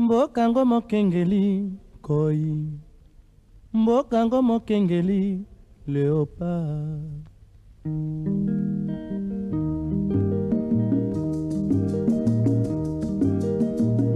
Mbokango mokengeli koi, mbokango mokengeli léopard.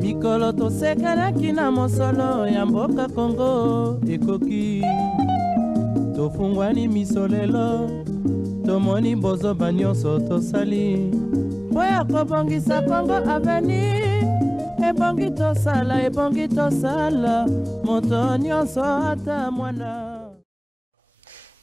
Mikolo tosekelaki na mosolo ya mboka Kongo ekoki, tofungwani misolelo, tomoni bozoba nyonso tosali po ya kobongisa Kongo aveni. Ebongi tosala, moto nyonso ata mwana.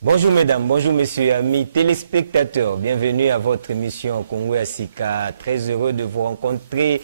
Bonjour mesdames, bonjour messieurs, amis téléspectateurs. Bienvenue à votre émission Congo Asika. Très heureux de vous rencontrer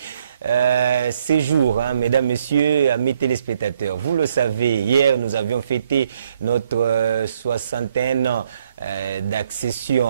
ces jours, hein, mesdames, messieurs, amis téléspectateurs. Vous le savez, hier nous avions fêté notre soixantaine d'accession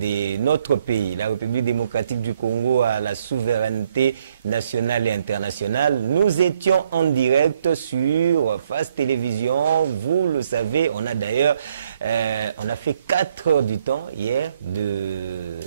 de notre pays, la République démocratique du Congo, à la souveraineté nationale et internationale. Nous étions en direct sur Face Télévision. Vous le savez, on a d'ailleurs on a fait 4 heures du temps hier de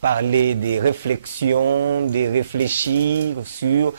parler des réflexions, de réfléchir sur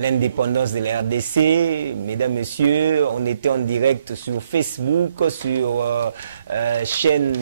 l'indépendance de la RDC. Mesdames, Messieurs, on était en direct sur Facebook, sur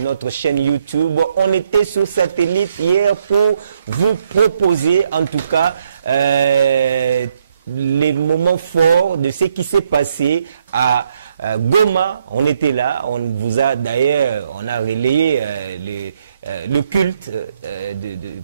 notre chaîne YouTube. On était sur satellite hier pour vous proposer en tout cas les moments forts de ce qui s'est passé à Goma. On était là, on vous a d'ailleurs, on a relayé le culte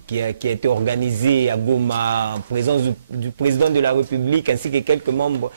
qui a été organisé à Goma en présence du président de la République ainsi que quelques membres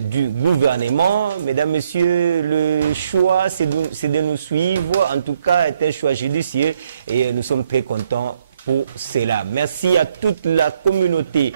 du gouvernement. Mesdames, Messieurs, le choix c'est de nous suivre. En tout cas, c'est un choix judicieux et nous sommes très contents pour cela. Merci à toute la communauté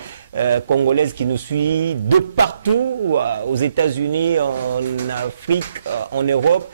congolaise qui nous suit de partout, aux États-Unis, en Afrique, en Europe,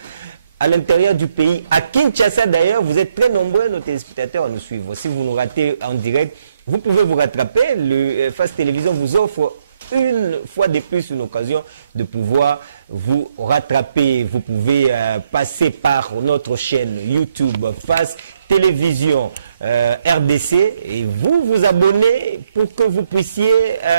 à l'intérieur du pays. À Kinshasa d'ailleurs, vous êtes très nombreux, nos téléspectateurs, à nous suivre. Si vous nous ratez en direct, vous pouvez vous rattraper. Le Face Télévision vous offre une fois de plus une occasion de pouvoir vous rattraper. Vous pouvez passer par notre chaîne YouTube Face Télévision RDC et vous abonnez pour que vous puissiez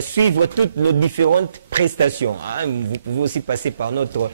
suivre toutes nos différentes prestations. Hein. Vous pouvez aussi passer par notre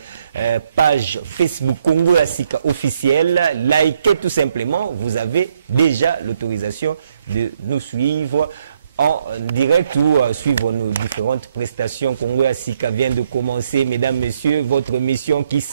page Facebook Congo Asika officielle, likez tout simplement. Vous avez déjà l'autorisation de nous suivre en direct ou suivre nos différentes prestations. Congo Asika vient de commencer, mesdames, messieurs, votre mission qui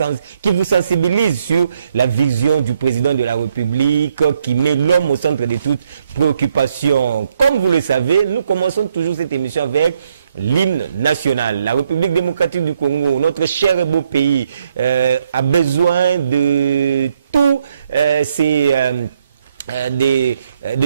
vous sensibilise sur la vision du président de la République, qui met l'homme au centre de toutes préoccupations. Comme vous le savez, nous commençons toujours cette émission avec l'hymne national. La République démocratique du Congo, notre cher et beau pays, a besoin de tout de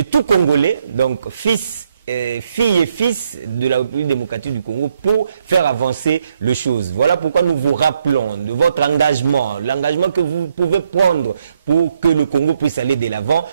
tout Congolais, donc filles et fils de la République démocratique du Congo pour faire avancer les choses. Voilà pourquoi nous vous rappelons de votre engagement, l'engagement que vous pouvez prendre pour que le Congo puisse aller de l'avant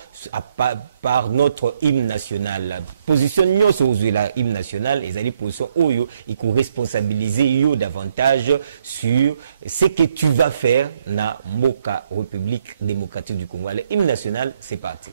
par notre hymne national. Position sur l'hymne national, et les positions oyo, il faut responsabiliser yo davantage sur ce que tu vas faire na Moka République démocratique du Congo. L'hymne national, c'est parti.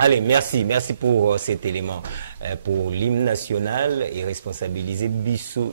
Allez, merci pour cet élément. Pour l'hymne national et responsabiliser l'issous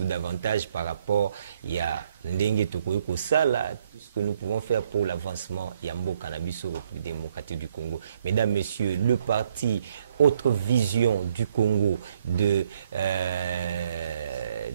davantage par rapport à Ndenge Tokoyoko Sala, tout ce que nous pouvons faire pour l'avancement Yambo Cannabis au République démocratique du Congo. Mesdames, Messieurs, le parti Autre Vision du Congo de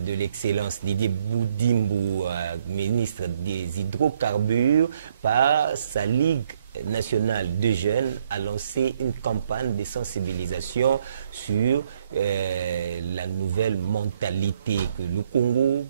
l'excellence Didier Boudimbo, ministre des Hydrocarbures, par sa Ligue nationale de jeunes, a lancé une campagne de sensibilisation sur la nouvelle mentalité que le Congo,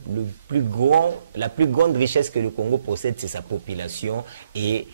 la plus grande richesse que le Congo possède, c'est sa population, et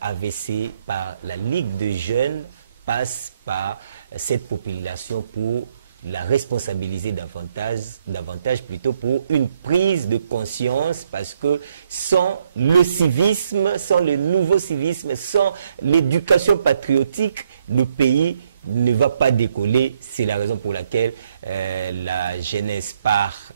AVC par la Ligue de jeunes passe par cette population pour la responsabiliser davantage plutôt pour une prise de conscience, parce que sans le civisme, sans le nouveau civisme, sans l'éducation patriotique, le pays ne va pas décoller. C'est la raison pour laquelle la jeunesse, par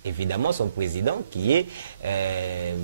évidemment son président qui est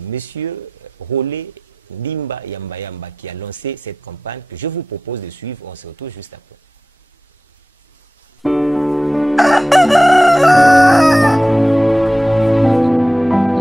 Monsieur Rolé Dimba Yamba Yamba, qui a lancé cette campagne que je vous propose de suivre. On se retrouve juste après.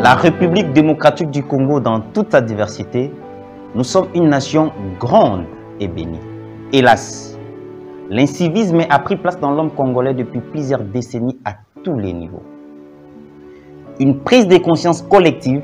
La République démocratique du Congo dans toute sa diversité, nous sommes une nation grande et bénie. Hélas, l'incivisme a pris place dans l'homme congolais depuis plusieurs décennies à tous les niveaux. Une prise de conscience collective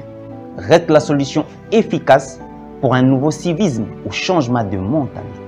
reste la solution efficace pour un nouveau civisme ou changement de mentalité.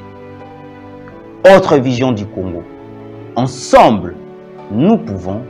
Autre vision du Congo. Ensemble, nous pouvons,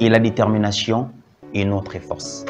et la détermination est notre force.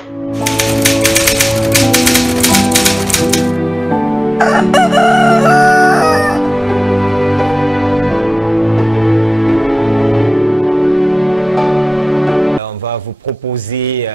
On va vous proposer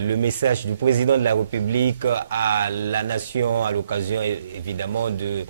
le message du président de la République à la nation à l'occasion évidemment de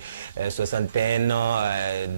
61 ans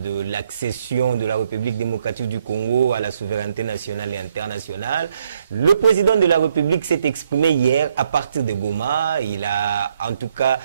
de l'accession de la République démocratique du Congo à la souveraineté nationale et internationale. Le président de la République s'est exprimé hier à partir de Goma. Il a en tout cas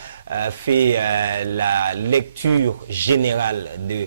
fait la lecture générale de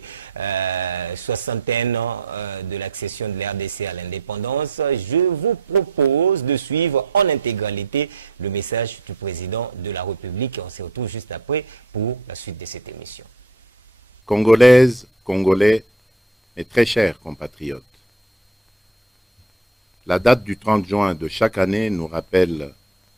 61 ans de l'accession de l'RDC à l'indépendance. Je vous propose de suivre en intégralité le message du président de la République et on se retrouve juste après pour la suite de cette émission. Congolaises, Congolais, mes très chers compatriotes, la date du 30 juin de chaque année nous rappelle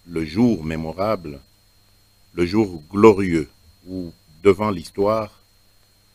le jour mémorable, le jour glorieux où, devant l'histoire,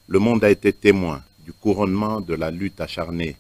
le monde a été témoin du couronnement de la lutte acharnée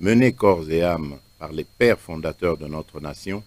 menée corps et âme par les pères fondateurs de notre nation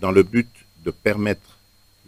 dans le but de permettre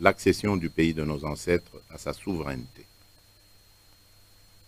l'accession du pays de nos ancêtres à sa souveraineté.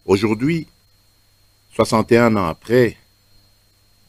Aujourd'hui, 61 ans après,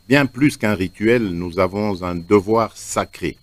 bien plus qu'un rituel, nous avons un devoir sacré.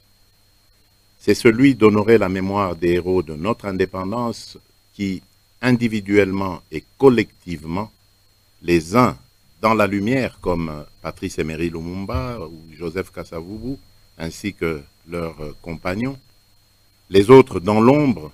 C'est celui d'honorer la mémoire des héros de notre indépendance qui, individuellement et collectivement, les uns dans la lumière comme Patrice Emery Lumumba ou Joseph Kasavubu, ainsi que leurs compagnons, les autres dans l'ombre,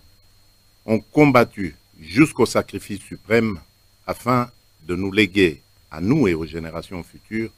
ont combattu jusqu'au sacrifice suprême afin de nous léguer, à nous et aux générations futures,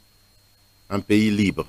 un pays libre,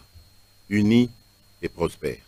uni et prospère.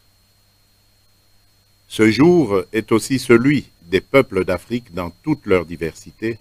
Ce jour est aussi celui des peuples d'Afrique dans toute leur diversité,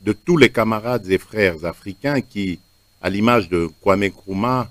de tous les camarades et frères africains qui, à l'image de Kwame Nkrumah,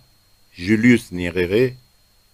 Julius Nyerere,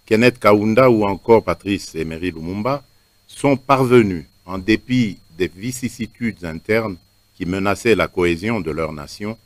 Kenneth Kaunda ou encore Patrice Emery Lumumba, sont parvenus, en dépit des vicissitudes internes qui menaçaient la cohésion de leur nation,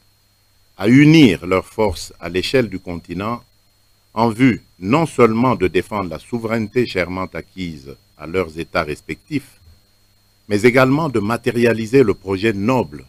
à unir leurs forces à l'échelle du continent en vue non seulement de défendre la souveraineté chèrement acquise à leurs États respectifs, mais également de matérialiser le projet noble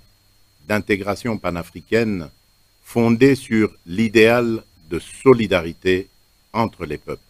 d'intégration panafricaine fondé sur l'idéal de solidarité entre les peuples.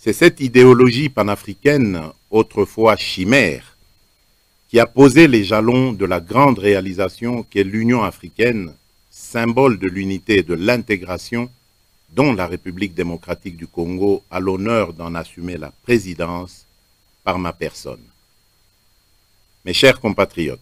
C'est cette idéologie panafricaine, autrefois chimère, qui a posé les jalons de la grande réalisation qu'est l'Union africaine, symbole de l'unité et de l'intégration, dont la République démocratique du Congo a l'honneur d'en assumer la présidence par ma personne. Mes chers compatriotes,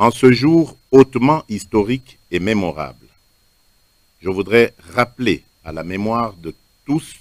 En ce jour hautement historique et mémorable, je voudrais rappeler à la mémoire de tous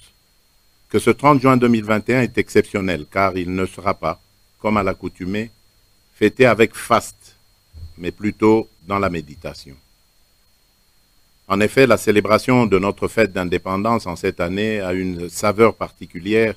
que ce 30 juin 2021 est exceptionnel, car il ne sera pas, comme à l'accoutumée, fêté avec faste, mais plutôt dans la méditation. En effet, la célébration de notre fête d'indépendance en cette année a une saveur particulière,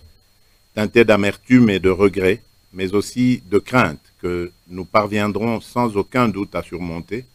teintée d'amertume et de regret, mais aussi de crainte que nous parviendrons sans aucun doute à surmonter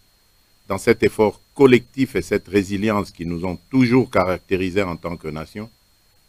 dans cet effort collectif et cette résilience qui nous ont toujours caractérisés en tant que nation,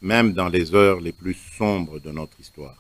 même dans les heures les plus sombres de notre histoire.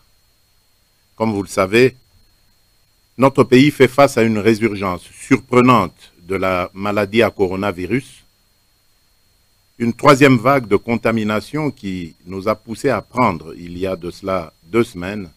Comme vous le savez, notre pays fait face à une résurgence surprenante de la maladie à coronavirus, une troisième vague de contamination qui nous a poussé à prendre, il y a de cela 2 semaines,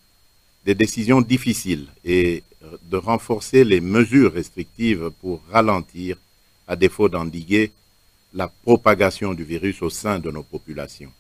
des décisions difficiles et de renforcer les mesures restrictives pour ralentir, à défaut d'endiguer, la propagation du virus au sein de nos populations.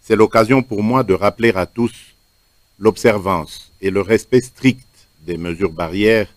C'est l'occasion pour moi de rappeler à tous l'observance et le respect strict des mesures barrières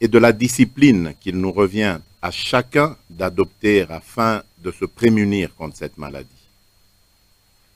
et de la discipline qu'il nous revient à chacun d'adopter afin de se prémunir contre cette maladie.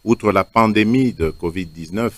Outre la pandémie de Covid-19,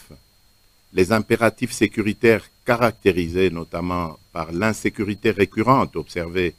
les impératifs sécuritaires caractérisés notamment par l'insécurité récurrente observée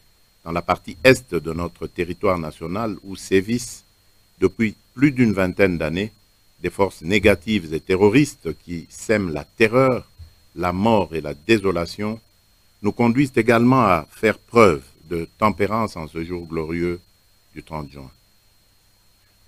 dans la partie est de notre territoire national où sévissent depuis plus d'une vingtaine d'années des forces négatives et terroristes qui sèment la terreur, la mort et la désolation, nous conduisent également à faire preuve de tempérance en ce jour glorieux du 30 juin.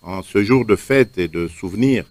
En ce jour de fête et de souvenir,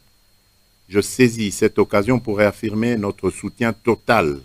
je saisis cette occasion pour réaffirmer notre soutien total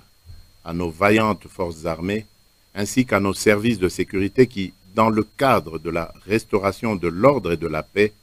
à nos vaillantes forces armées ainsi qu'à nos services de sécurité qui, dans le cadre de la restauration de l'ordre et de la paix,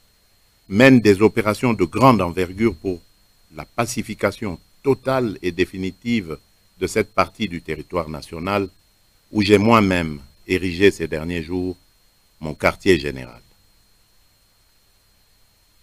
mènent des opérations de grande envergure pour la pacification totale et définitive de cette partie du territoire national où j'ai moi-même érigé ces derniers jours mon quartier général.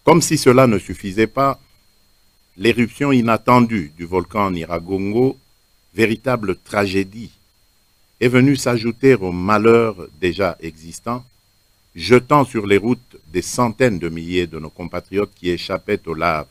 Comme si cela ne suffisait pas, l'éruption inattendue du volcan Nyiragongo, véritable tragédie, est venue s'ajouter aux malheurs déjà existants, jetant sur les routes des centaines de milliers de nos compatriotes qui échappaient aux laves.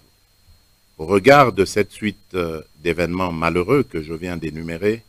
Au regard de cette suite d'événements malheureux que je viens d'énumérer,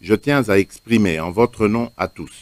je tiens à exprimer en votre nom à tous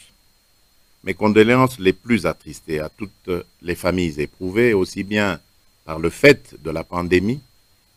mes condoléances les plus attristées à toutes les familles éprouvées, aussi bien par le fait de la pandémie,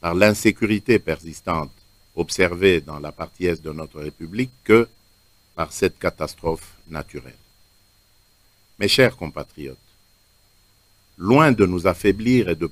par l'insécurité persistante observée dans la partie est de notre République, que par cette catastrophe naturelle. Mes chers compatriotes, loin de nous affaiblir et de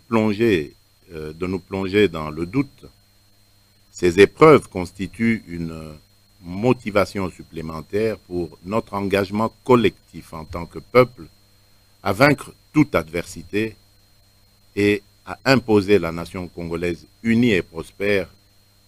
nous plonger dans le doute, ces épreuves constituent une motivation supplémentaire pour notre engagement collectif en tant que peuple à vaincre toute adversité et à imposer la nation congolaise unie et prospère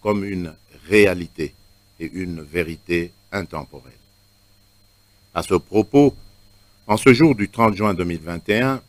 comme une réalité et une vérité intemporelle. À ce propos, en ce jour du 30 juin 2021,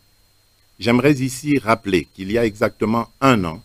j'aimerais ici rappeler qu'il y a exactement 1 an,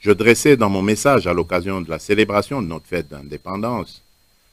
je dressais dans mon message à l'occasion de la célébration de notre fête d'indépendance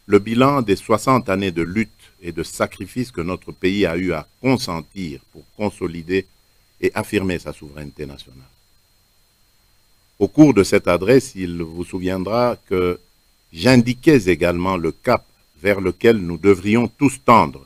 le bilan des 60 années de lutte et de sacrifice que notre pays a eu à consentir pour consolider et affirmer sa souveraineté nationale. Au cours de cette adresse, il vous souviendra que j'indiquais également le cap vers lequel nous devrions tous tendre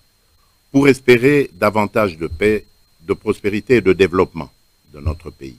pour espérer davantage de paix, de prospérité et de développement de notre pays.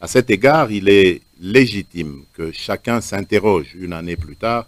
À cet égard, il est légitime que chacun s'interroge 1 année plus tard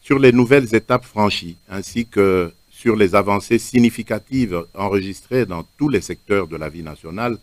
sur les nouvelles étapes franchies, ainsi que sur les avancées significatives enregistrées dans tous les secteurs de la vie nationale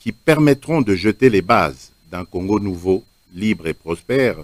qui permettront de jeter les bases d'un Congo nouveau, libre et prospère,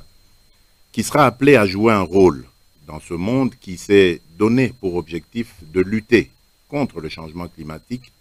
qui sera appelé à jouer un rôle dans ce monde qui s'est donné pour objectif de lutter contre le changement climatique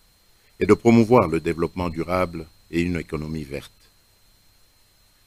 et de promouvoir le développement durable et une économie verte.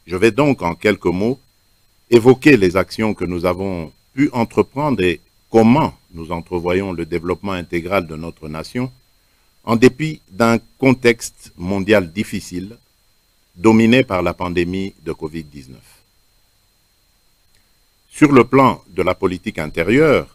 Je vais donc en quelques mots évoquer les actions que nous avons pu entreprendre et comment nous entrevoyons le développement intégral de notre nation en dépit d'un contexte mondial difficile dominé par la pandémie de Covid-19. Sur le plan de la politique intérieure,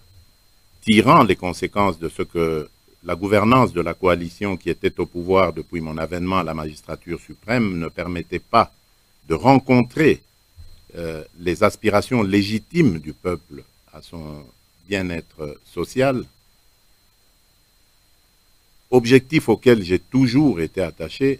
tirant les conséquences de ce que la gouvernance de la coalition qui était au pouvoir depuis mon avènement à la magistrature suprême ne permettait pas de rencontrer les aspirations légitimes du peuple à son bien-être social, objectif auquel j'ai toujours été attaché,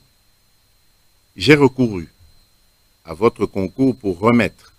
j'ai recouru à votre concours pour remettre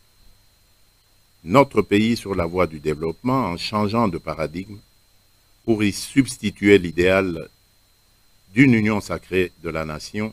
notre pays sur la voie du développement en changeant de paradigme pour y substituer l'idéal d'une union sacrée de la nation,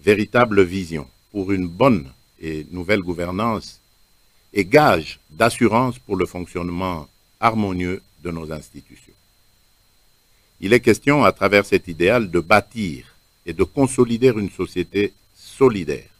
véritable vision pour une bonne et nouvelle gouvernance et gage d'assurance pour le fonctionnement harmonieux de nos institutions. Il est question, à travers cet idéal, de bâtir et de consolider une société solidaire,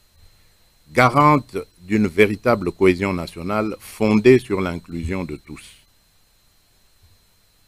garante d'une véritable cohésion nationale fondée sur l'inclusion de tous.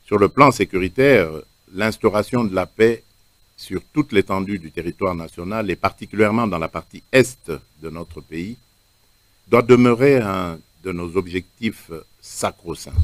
Sur le plan sécuritaire, l'instauration de la paix sur toute l'étendue du territoire national et particulièrement dans la partie est de notre pays doit demeurer un de nos objectifs sacro-saints.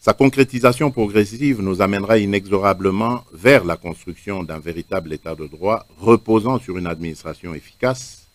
Sa concrétisation progressive nous amènera inexorablement vers la construction d'un véritable état de droit reposant sur une administration efficace,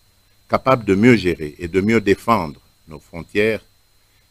capable de mieux gérer et de mieux défendre nos frontières,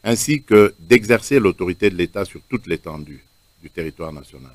ainsi que d'exercer l'autorité de l'État sur toute l'étendue du territoire national.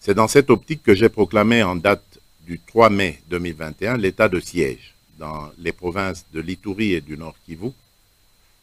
C'est dans cette optique que j'ai proclamé en date du 3 mai 2021 l'état de siège dans les provinces de l'Ituri et du Nord Kivu,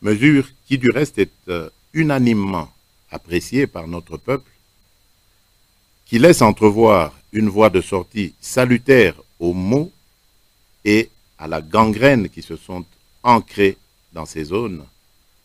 mesure qui du reste est unanimement appréciée par notre peuple, qui laisse entrevoir une voie de sortie salutaire aux maux et à la gangrène qui se sont ancrés dans ces zones,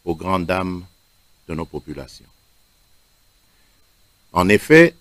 aux grandes dames de nos populations. En effet,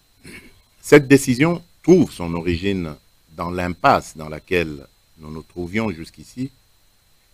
cette décision trouve son origine dans l'impasse dans laquelle nous nous trouvions jusqu'ici,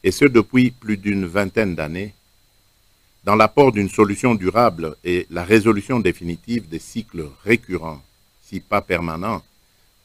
et ce depuis plus d'une vingtaine d'années, dans l'apport d'une solution durable et la résolution définitive des cycles récurrents, si pas permanents,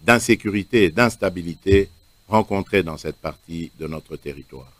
d'insécurité et d'instabilité rencontrés dans cette partie de notre territoire.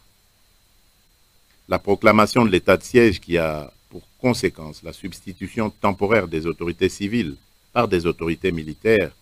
La proclamation de l'état de siège qui a pour conséquence la substitution temporaire des autorités civiles par des autorités militaires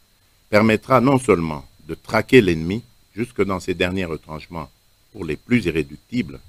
permettra non seulement de traquer l'ennemi jusque dans ses derniers retranchements pour les plus irréductibles,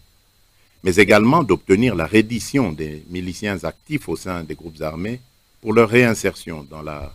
mais également d'obtenir la reddition des miliciens actifs au sein des groupes armés pour leur réinsertion dans la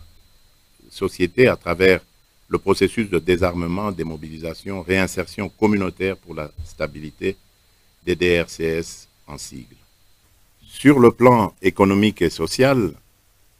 société à travers le processus de désarmement, démobilisation, réinsertion communautaire pour la stabilité des DRCS en sigle. Sur le plan économique et social,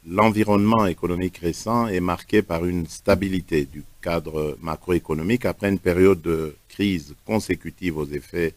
l'environnement économique récent est marqué par une stabilité du cadre macroéconomique après une période de crise consécutive aux effets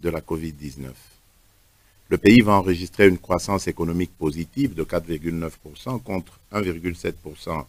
de la Covid-19. Le pays va enregistrer une croissance économique positive de 4,9% contre 1,7%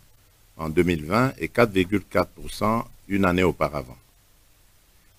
en 2020 et 4,4% une année auparavant.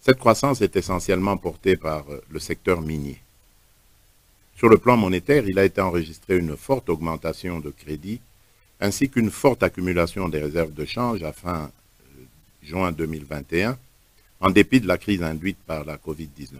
Cette croissance est essentiellement portée par le secteur minier. Sur le plan monétaire, il a été enregistré une forte augmentation de crédit ainsi qu'une forte accumulation des réserves de change à fin juin 2021, en dépit de la crise induite par la Covid-19.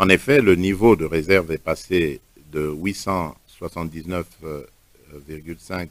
En effet, le niveau de réserve est passé de 879,5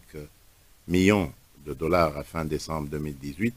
millions de dollars à fin décembre 2018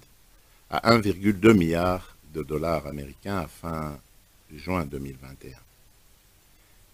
à 1,2 milliard de dollars américains à fin juin 2021.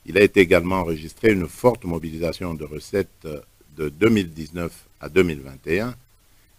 Il a été également enregistré une forte mobilisation de recettes de 2019 à 2021,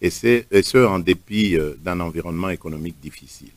et ce en dépit d'un environnement économique difficile.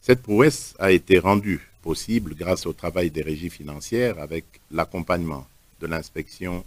Cette prouesse a été rendue possible grâce au travail des régies financières avec l'accompagnement de l'Inspection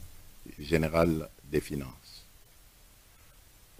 générale des finances.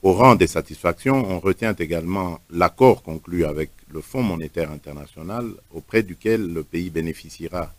Au rang des satisfactions, on retient également l'accord conclu avec le Fonds monétaire international auprès duquel le pays bénéficiera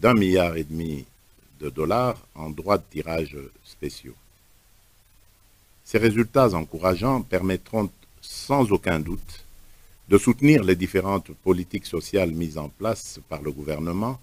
d'1,5 milliard de dollars en droits de tirage spéciaux. Ces résultats encourageants permettront sans aucun doute de soutenir les différentes politiques sociales mises en place par le gouvernement,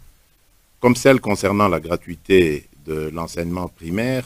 comme celle concernant la gratuité de l'enseignement primaire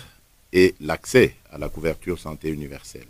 et l'accès à la couverture santé universelle.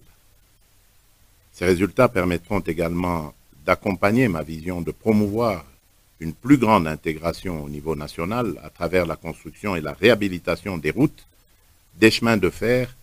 Ces résultats permettront également d'accompagner ma vision de promouvoir une plus grande intégration au niveau national à travers la construction et la réhabilitation des routes, des chemins de fer,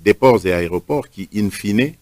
des ports et aéroports qui, in fine,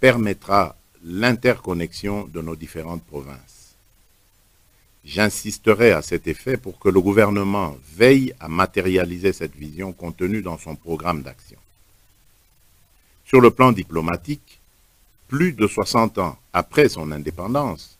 permettra l'interconnexion de nos différentes provinces. J'insisterai à cet effet pour que le gouvernement veille à matérialiser cette vision contenue dans son programme d'action. Sur le plan diplomatique, plus de 60 ans après son indépendance,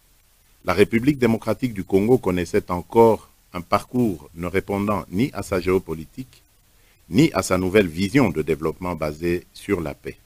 la République démocratique du Congo connaissait encore un parcours ne répondant ni à sa géopolitique, ni à sa nouvelle vision de développement basée sur la paix.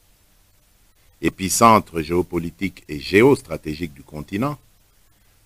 Épicentre géopolitique et géostratégique du continent,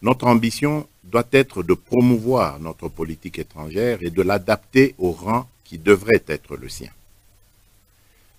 notre ambition doit être de promouvoir notre politique étrangère et de l'adapter au rang qui devrait être le sien.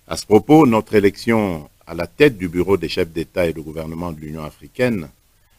À ce propos, notre élection à la tête du bureau des chefs d'État et de gouvernement de l'Union africaine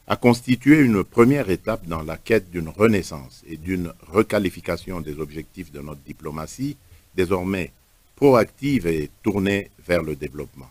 a constitué une première étape dans la quête d'une renaissance et d'une requalification des objectifs de notre diplomatie, désormais proactive et tournée vers le développement.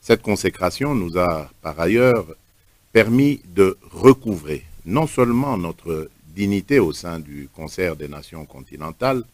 Cette consécration nous a, par ailleurs, permis de recouvrer non seulement notre dignité au sein du concert des nations continentales,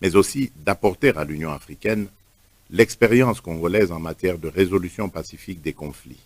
mais aussi d'apporter à l'Union africaine l'expérience congolaise en matière de résolution pacifique des conflits.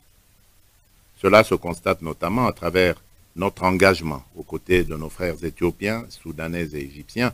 Cela se constate notamment à travers notre engagement aux côtés de nos frères éthiopiens, soudanais et égyptiens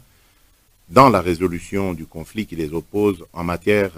dans la résolution du conflit qui les oppose en matière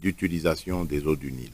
d'utilisation des eaux du Nil.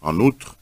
En outre,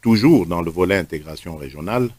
toujours dans le volet intégration régionale,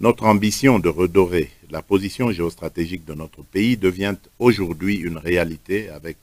notre ambition de redorer la position géostratégique de notre pays devient aujourd'hui une réalité avec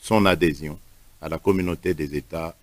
son adhésion à la communauté des États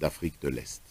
d'Afrique de l'Est.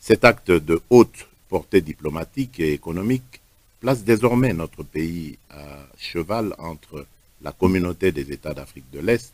Cet acte de haute portée diplomatique et économique place désormais notre pays à cheval entre la communauté des États d'Afrique de l'Est,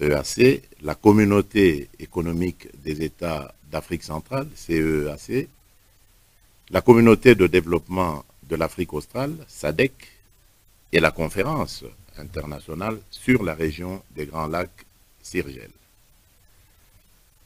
EAC, la communauté économique des États d'Afrique centrale, CEEAC, la communauté de développement de l'Afrique australe, SADC, et la conférence internationale sur la région des Grands Lacs, CIRGEL.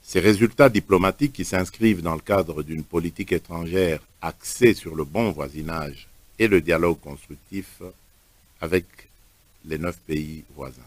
Ces résultats diplomatiques qui s'inscrivent dans le cadre d'une politique étrangère axée sur le bon voisinage et le dialogue constructif avec les 9 pays voisins.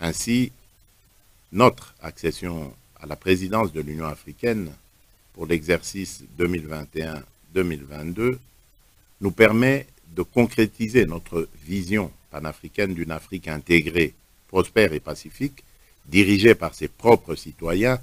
Ainsi, notre accession à la présidence de l'Union africaine pour l'exercice 2021-2022 nous permet de concrétiser notre vision panafricaine d'une Afrique intégrée, prospère et pacifique, dirigée par ses propres citoyens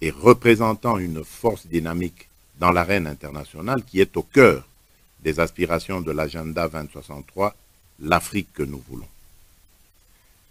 et représentant une force dynamique dans l'arène internationale qui est au cœur des aspirations de l'agenda 2063, l'Afrique que nous voulons.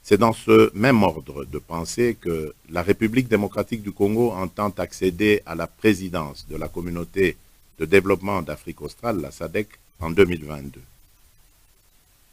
C'est dans ce même ordre de pensée que la République démocratique du Congo entend accéder à la présidence de la communauté de développement d'Afrique australe, la SADC, en 2022.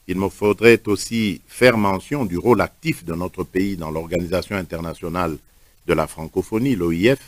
Il me faudrait aussi faire mention du rôle actif de notre pays dans l'Organisation internationale de la francophonie, l'OIF,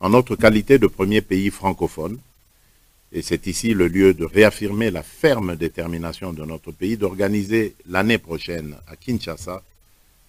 en notre qualité de premier pays francophone. Et c'est ici le lieu de réaffirmer la ferme détermination de notre pays d'organiser l'année prochaine à Kinshasa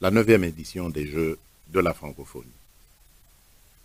la 9e édition des Jeux de la francophonie.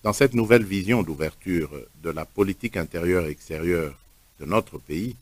Dans cette nouvelle vision d'ouverture de la politique intérieure et extérieure de notre pays,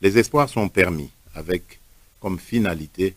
les espoirs sont permis avec comme finalité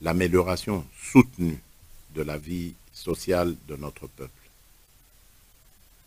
l'amélioration soutenue de la vie sociale de notre peuple.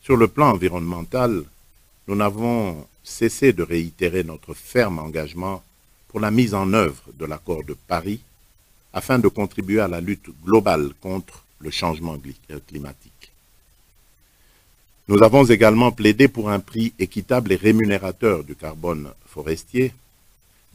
Sur le plan environnemental, nous n'avons cessé de réitérer notre ferme engagement pour la mise en œuvre de l'accord de Paris afin de contribuer à la lutte globale contre le changement climatique. Nous avons également plaidé pour un prix équitable et rémunérateur du carbone forestier,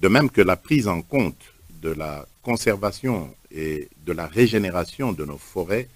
de même que la prise en compte de la conservation et de la régénération de nos forêts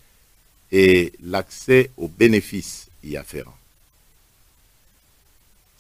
et l'accès aux bénéfices y afférents.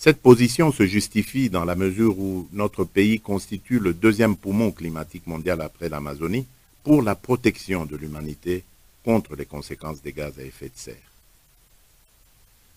Cette position se justifie dans la mesure où notre pays constitue le 2e poumon climatique mondial après l'Amazonie pour la protection de l'humanité contre les conséquences des gaz à effet de serre.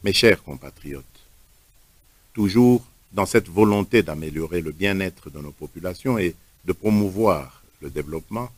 Mes chers compatriotes, toujours dans cette volonté d'améliorer le bien-être de nos populations et de promouvoir le développement,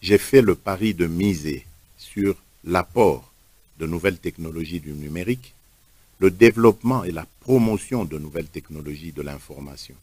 j'ai fait le pari de miser sur l'apport de nouvelles technologies du numérique, le développement et la promotion de nouvelles technologies de l'information,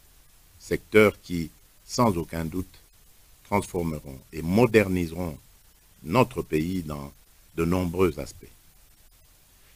secteurs qui, sans aucun doute, transformeront et moderniseront notre pays dans de nombreux aspects.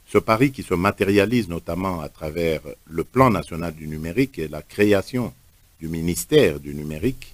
Ce pari qui se matérialise notamment à travers le plan national du numérique et la création du ministère du numérique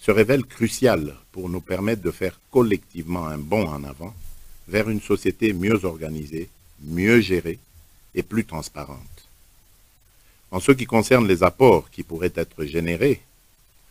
se révèle crucial pour nous permettre de faire collectivement un bond en avant vers une société mieux organisée, mieux gérée et plus transparente. En ce qui concerne les apports qui pourraient être générés,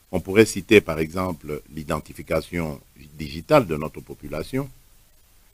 on pourrait citer par exemple l'identification digitale de notre population,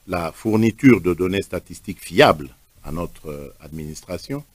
la fourniture de données statistiques fiables à notre administration,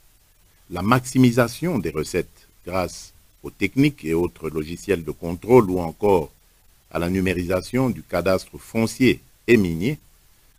la maximisation des recettes grâce aux techniques et autres logiciels de contrôle ou encore à la numérisation du cadastre foncier et minier,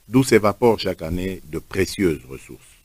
d'où s'évaporent chaque année de précieuses ressources.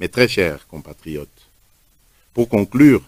Mes très chers compatriotes, pour conclure,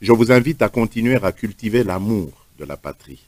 je vous invite à continuer à cultiver l'amour de la patrie,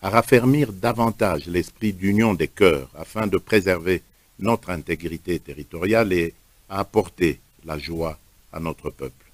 à raffermir davantage l'esprit d'union des cœurs afin de préserver notre intégrité territoriale et à apporter la joie à notre peuple.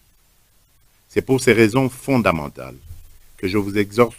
C'est pour ces raisons fondamentales que je vous exhorte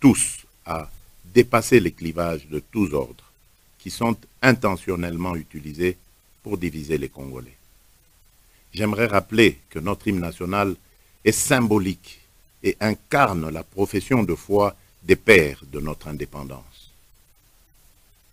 tous à dépasser les clivages de tous ordres qui sont intentionnellement utilisés pour diviser les Congolais. J'aimerais rappeler que notre hymne national est symbolique et incarne la profession de foi des pères de notre indépendance.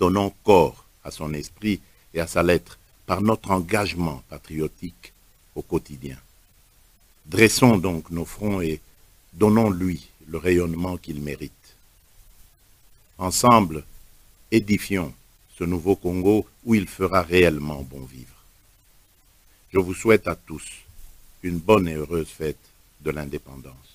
Donnons corps à son esprit et à sa lettre par notre engagement patriotique au quotidien. Dressons donc nos fronts et donnons-lui le rayonnement qu'il mérite. Ensemble, édifions ce nouveau Congo où il fera réellement bon vivre. Je vous souhaite à tous une bonne et heureuse fête de l'indépendance.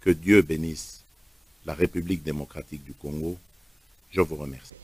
Que Dieu bénisse la République démocratique du Congo. Je vous remercie.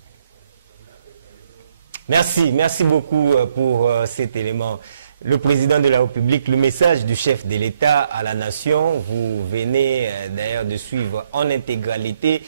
Merci beaucoup pour cet élément. Le président de la République, le message du chef de l'État à la nation, vous venez d'ailleurs de suivre en intégralité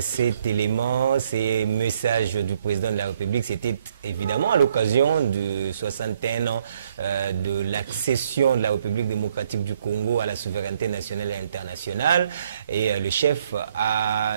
cet élément, ces messages du président de la République. C'était évidemment à l'occasion de 61 ans de l'accession de la République démocratique du Congo à la souveraineté nationale et internationale. Et le chef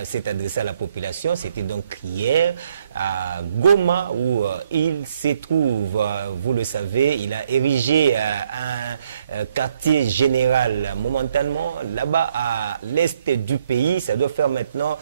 s'est adressé à la population, c'était donc hier à Goma où il se trouve, vous le savez, il a érigé un quartier général momentanément là-bas à l'est du pays. Ça doit faire maintenant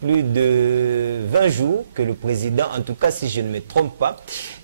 plus de 20 jours que le président, en tout cas si je ne me trompe pas,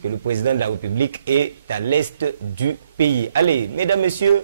que le président de la République est à l'est du pays. Allez, mesdames, messieurs,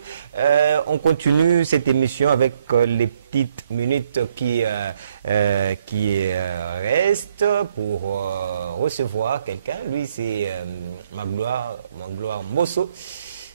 on continue cette émission avec les petites minutes qui restent pour recevoir quelqu'un. Lui, c'est Magloire Mbosso.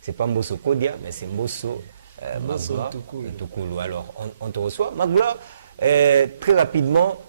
C'est pas Mbosso Kodia, mais c'est Mbosso Ntukulu. Alors, on te reçoit. Magloire, très rapidement,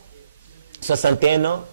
61 ans,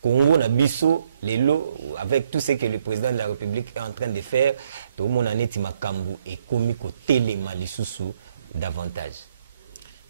Congo Nabiso, les lots, avec tout ce que le président de la République est en train de faire, tout le monde en est Makambu et Komiko Téléma Lissousou davantage.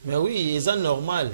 Mais oui, c'est normal.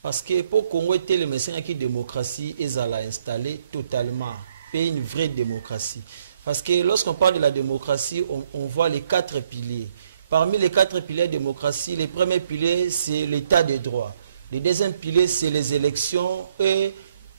Parce que pour Congo était le message qui démocratie, ils allaient installer totalement. Et une vraie démocratie. Parce que lorsqu'on parle de la démocratie, on voit les 4 piliers. Parmi les 4 piliers de démocratie, le premier pilier, c'est l'état de droit. Le deuxième pilier, c'est les élections. Et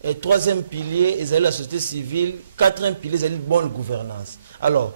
le troisième pilier, c'est la société civile. Quatrième pilier, c'est la bonne gouvernance. Alors,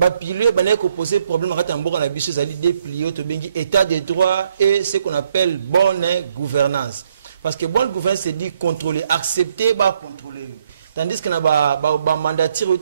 le pilier, il faut poser problème à des piliers, état de droit et ce qu'on appelle bonne gouvernance. Parce que bonne gouvernance, c'est dire contrôler, accepter, contrôler. Tandis que dans le mandature,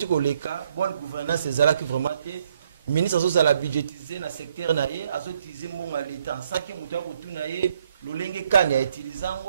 bonne gouvernance, c'est ça qui vraiment le ministre a la budgétisé dans le secteur, a utilisé l'État. Ça qui est le kan ya utilisant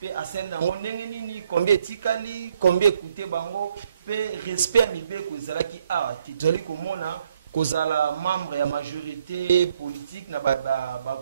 pe asenda nini combien tikali combien coûter bango pe respect mibeko ezalaki a tizoli komona kozala membre ya majorité politique na ba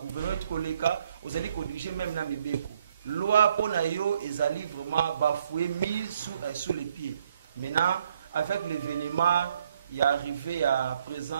gouvernement koleka ozali ko diriger même na mibeko loi pona yo ezali vraiment bafoué mis sous les pieds. Maintenant avec l'événement il est arrivé à présent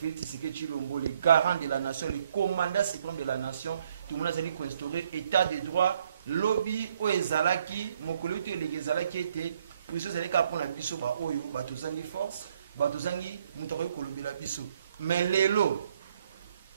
Félix Tshisekedi Tshilombo, le garant de la nation, le commandant suprême de la nation. Tout le monde a dit qu'on instaurer état de droit, lobby, ou ezalaki, mon collègue les ezalaki était, pour ceux qui pour la biso ba oyo, ba tozangi force, batozangi mutako kolombela biso mais lelo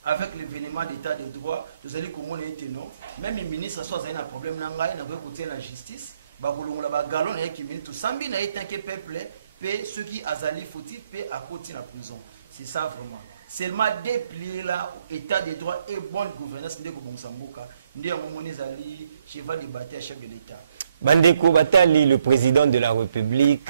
avec l'événement d'état de droit nous allons comment était non même le ministre soit un problème na ngai na côté la justice ba kolongola ba galon na qui minute sambi na etanke peuple pe ceux qui azali fautif pe à côté la prison c'est ça vraiment seulement déplier là état de droit et bonne gouvernance ndeko bongsamboka ndio momoni zali cheval de bataille chef de l'état. Bandeko Batali, le président de la République,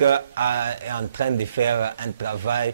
est en train de faire un travail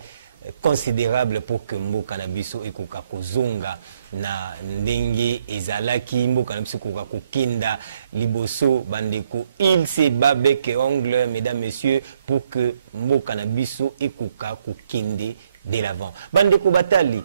considérable pour que Mboka na biso ekoka kozonga na ndenge ezalaki Mboka na biso ekoka kokinda liboso bandeko. Il se bat bec et ongle, mesdames, messieurs, pour que Mboka na biso ekoka kokinde de l'avant. Bandeko Batali,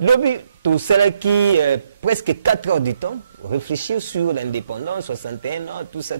lobby tout ça qui presque 4 heures du temps réfléchir sur l'indépendance, 61 ans, tout ça.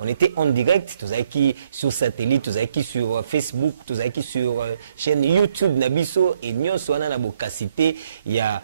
On était en direct, tout ça qui sur satellite, tout ça qui sur Facebook, tout ça qui sur chaîne YouTube Nabiso et Nyon Soana Nabokacité, il y a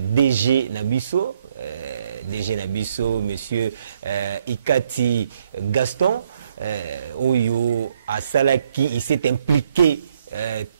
DG Nabiso, monsieur Ikati Gaston, Oyo Asalaki, il s'est impliqué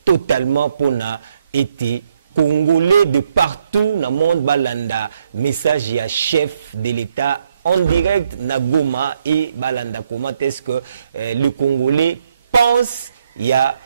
totalement pour na été Congolais de partout dans le monde balanda message à chef de l'État en direct na Goma et balanda comment est-ce que le Congolais pense il y a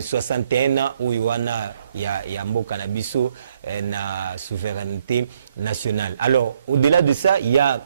61 ans où il y a Mboka na biso na souveraineté nationale. Alors au-delà de ça il y a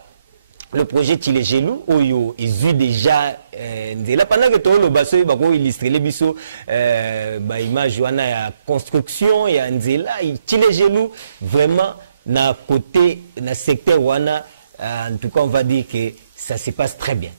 le projet Tilegelou, Oyo, ils ont déjà là pendant que tout le basso il va illustrer les biso image ya construction et Nzela Tilegelou vraiment na côté na secteur wana en tout cas on va dire que ça se passe très bien.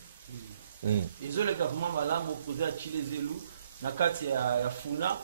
Ils ont le gouvernement malam opposé à Tilegelou na kati ya Funa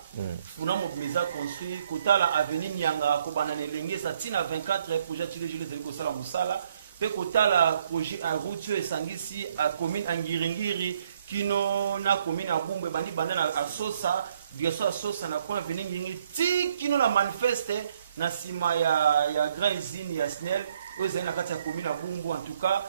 Funa mobimiza construit kota la avenue Nyanga ko banane lenge sa tina 24 projet Tilegelou zeko sala musala. Pe kotala projet en route esangisi a commune Angiringiri kino na commune Abumbe bandi bandana a sosa biaso a sosa na kwa venir ngingi ti kino na manifeste na sima ya grand usine ya SNEL ozali na kati ya commune Abumbu en tout cas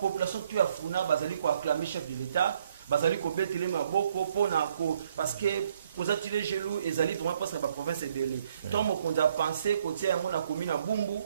population tu a Funa bazali ko acclamer chef de l'état bazali ko betele maboko pona ko parce que posa Tilegelou ezali vraiment parce que la province est délé tant mo konda penser côté ya mona commune Abumbu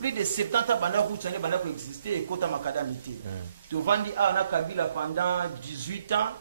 plus de 70 ans banda route banda ko exister et kota makadamité to vandi na Kabila pendant 18 ans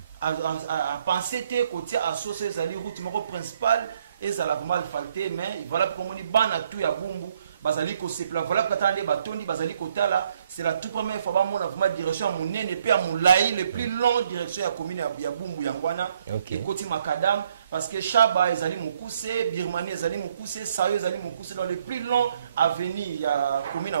à penser te côté associé zali route moko principal et ça la mal falté mais voilà comme on bana tout ya Bumbu bazali ko se plan voilà katande batondi bazali kotala c'est la toute première fois ba mona vraiment direction à monene pe à moulai le plus long direction ya commune ya Bumbu yangwana et côté makadam parce que Chaba ezali mukuse Birmanie ezali mukuse Sayo ezali mukuse dans les plus longs avenues il y a commune à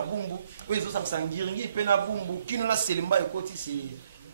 Bumbu où ils ont sangiringi pe na Bumbu kino na Selemba ekoti c'est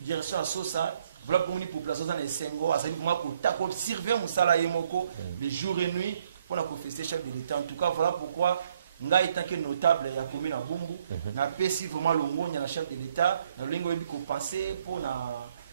direction à Sosa voilà pour une population dans les Sengo azali pour ko tako servir musala yemoko de jour et nuit pour la confesser chef de l'État en tout cas voilà pourquoi ngai tant que notable ya commune à Bumbu na pesi vraiment longonya na chef de l'État na lingo yebi ko penser pour na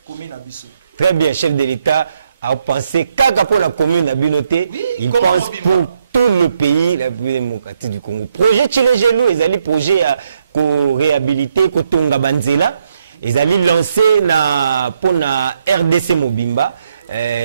commune à Biso. Très bien chef de l'État à penser qu'à pour la commune à Binoté, il pense pour tout le pays, la République démocratique du Congo. Projet Tilegelou, ils allaient projet à réhabiliter Kotonga Banzela, ils allaient lancer pour la RDC Mobimba,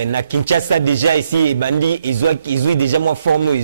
na Kinshasa déjà ici et bandi ils ont déjà moins formé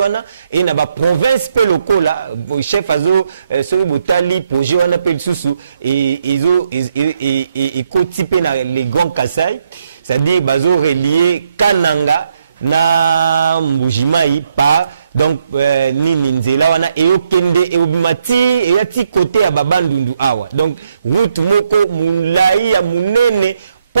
et na ba province pe locaux là chef azo sur botali projet on appelle Soussou et ils ont et côté na les grands Kasai c'est-à-dire bazo relié Kananga na Mbujimai par donc ni Minzela wana e okende e obimati e yati côté ya babandundu awa donc route moko mulai ya munene po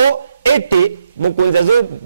été mokonzi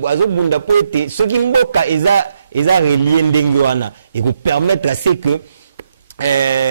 azobunda po ete soki mboka eza relié ndenge wana et vous permettre à ce que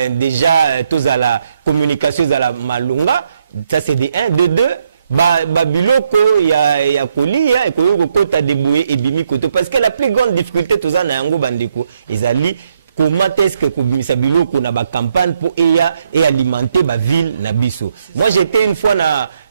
déjà tous à la communication à la malunga ça c'est de 1 de 2 babiloko ya kolia et ko kota débouer et bimi koto parce que la plus grande difficulté tous na yango bandeko ezali comment est-ce que kobimisa biloko na ba campagne pour et alimenter ba ville na biso. Moi j'étais une fois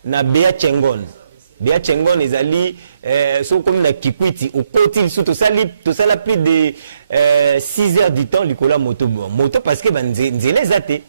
na Bea Chengon Bea Chengon ezali so comme na Kikwiti au côté surtout ça la plus de 6 heures du temps likola moto parce que nzela ezate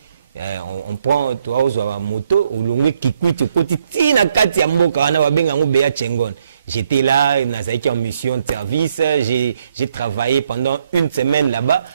on prend toi aux moto au longue qui coûte tina kati ya mboka wana babenga ngo Béa Tchengon. J'étais là, nazaki en mission de service, j'ai travaillé pendant une semaine là-bas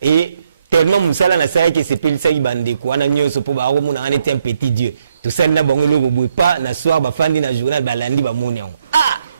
et tellement musala na sai que c'est pelisa ibandeko wana nyoso po ba romona on était un petit dieu. Tout ça na bangolo boboy pas na soir ba fandi na journal balandi ba moni yango.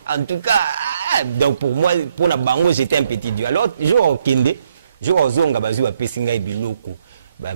En tout cas donc pour moi pour na bango j'étais un petit dieu. Alors jour au kende, jour au zonga bazu ba pesinga biloko. Ba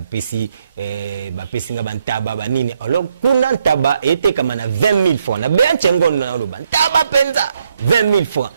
pesinga bantaba banini. Alors kuna taba était comme na 20 000 francs. Na Béa Tchengon na lo bantaba penza 20 000 francs.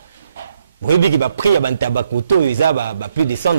Vous voyez qu'il va prix à bantaba koto ils a plus de $100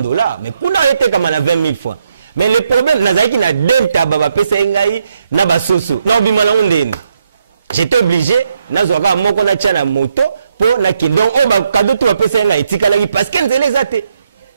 mais kuna était comme na 20 000 francs. Mais le problème nazaki na den taba ba pesa ngai na basoso. Na bimala ondeni. J'étais obligé nazwaka moko na tia na moto pour na kindon o ba cadeau to ba pesa ngai tikala parce que nzela ezate.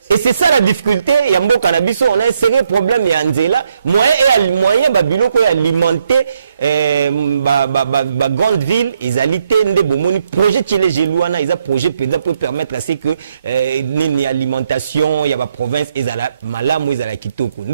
Et c'est ça la difficulté, il y a beaucoup de on a un sérieux problème, il y a un zéla, moyen, babiloko alimenter la grande ville, ils alitent des bons projets qui les gelouana, ils ont projet pour permettre à ce que l'alimentation, il y a la province, ils ont la malam, ils ont la kitoko.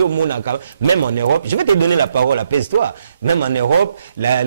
Même en Europe, je vais te donner la parole, apaise-toi. Même en Europe, la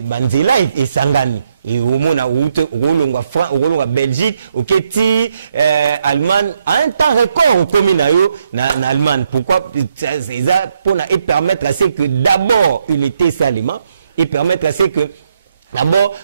banzela est sangani. Et au monde à au Belgique, au Keti, Allemagne, à un temps record au communaio en Allemagne. Pourquoi? C'est ça pour permettre à ce que d'abord unité salement et permettre à ce que d'abord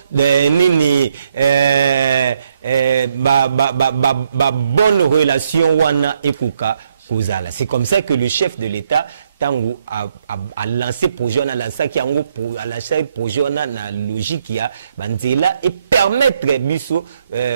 bonne relation wana ekuka kozala. C'est comme ça que le chef de l'État a lancé projet, on a lancé projet, on a la logique qui a banzela et permettre biso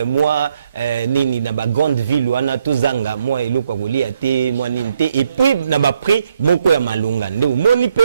moi nini na ba grande ville wana tozanga moi eloko akoli ate moi ninte et puis na ba prix moko ya malunga ndo moni pe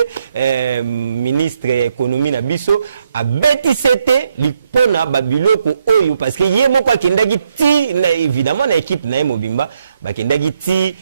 ministre économie na biso a beti sete lipona ba biloko oyo parce que ye moko akendaki ti na évidemment na équipe na mobimba bakendaki ti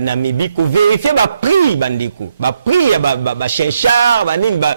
na mibi ko vérifier ba prix bandeko ba prix ya ba chenchard ba nini ba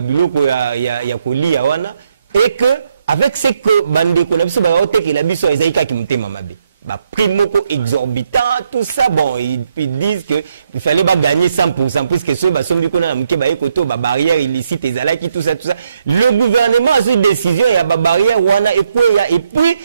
biloko ya kolia wana et que avec ce que bandeko na biso ba oteke la biso ezaika ki mutema mabe ba prix moko exorbitant tout ça bon ils disent que il fallait pas gagner 100% puisque ceux ba sombi kona na mke ba ekoto ba barrière illicite ezalaki tout ça le gouvernement a pris décision ya ba barrière wana et puis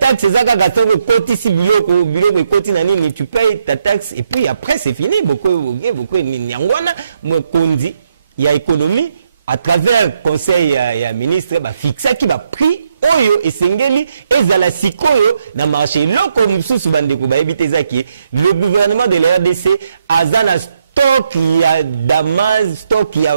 taxe ezaka gatongo koti si biloko ekoti na nini tu payes ta taxe et puis après c'est fini beaucoup nyangwana mo kondi ya économie à travers conseil ya ministre ba fixa qui va prix oyo esengeli ezala sikoyo na marché loko mususu bandeko ba ebite zaki le gouvernement de la RDC azana stock ya damas stock ya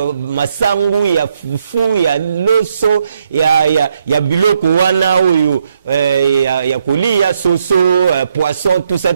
masangu ya fufu ya loso ya biloko wana oyo ya kolia soso poisson tout ça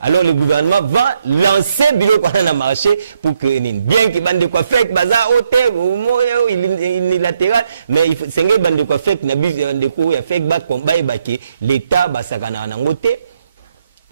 alors le gouvernement va lancer biloko wana na marché pour que bien que bande quoi fait baza hôtel moyo unilatéral mais il faut senge bande quoi fait na biso bande ko ya fait ba combat et ba ke l'état basakana na ngote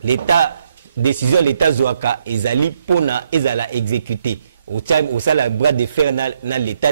l'état décision l'État Zouaka ezali pona ezala exécuté au sala bras de fer na l'État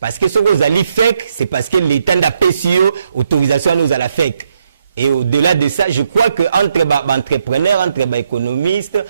parce que ce que vous allez faire c'est parce que l'État n'a pas autorisation nous à la faire et au-delà de ça je crois que entre entrepreneurs entre économistes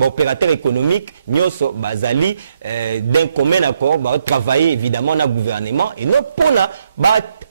opérateurs économiques nyoso bazali d'un commun accord travailler évidemment na gouvernement et non pona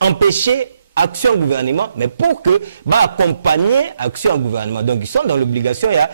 empêcher action gouvernement mais pour que accompagner action gouvernement donc ils sont dans l'obligation ya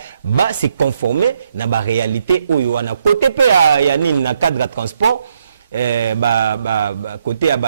se conformer na réalité oyo wana côté pe ya nini na cadre de transport côté ya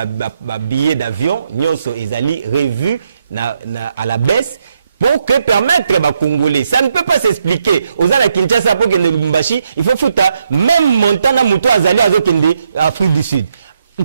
billet d'avion nyonso ezali revu à la baisse pour que permettre aux Congolais. Ça ne peut pas s'expliquer. Aux ala Kinshasa pour que le Lubumbashi, il faut foutre même Montana Mouto Azali Azokende Afrique du Sud.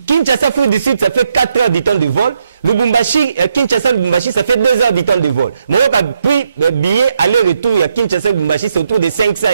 Kinshasa, Afrique du Sud, ça fait 4 heures du temps de vol. Lubumbashi, Kinshasa, Lubumbashi, ça fait 2 heures du temps de vol. Moi, j'ai pris le billet aller-retour à Kinshasa, Lubumbashi, c'est autour de 500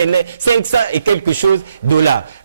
et quelque chose $.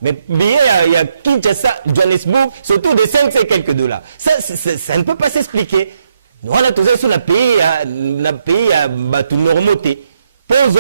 Mais billet à Kinshasa, Johannesburg, c'est autour de 500 et quelques $. Ça ne peut pas s'expliquer. Nous, on a tous sur le pays à tout normoté. Pose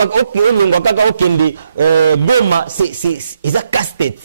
Boma, c'est un casse-tête.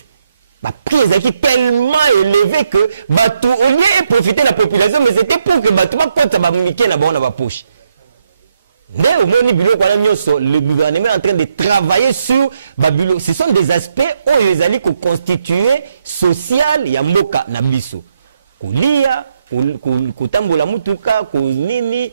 La prise est tellement élevée que Batou, au lieu de profiter de la population, mais c'était pour que Batou ne compte pas dans la poche. Le gouvernement est en train de travailler sur Babylone. Ce sont des aspects où ils allaient constituer social ya mboka na biso. Kulia, kutambola mutuka, kunini,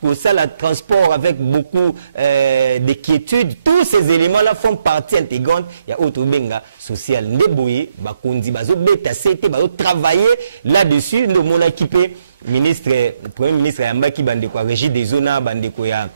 kusala transport avec beaucoup de quiétude. Tous ces éléments-là font partie intégrante ya autre benga social. Ndeboye, bakondi, bazo beta sete, bazo travailler là-dessus. Nous mon équipé. Premier ministre Yambaki Bandeko a régi des zones Bandeko ya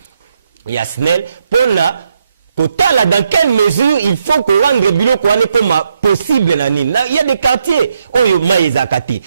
SNEL pour la total dans quelle mesure il faut que rendre bilo comme possible il y a des quartiers où il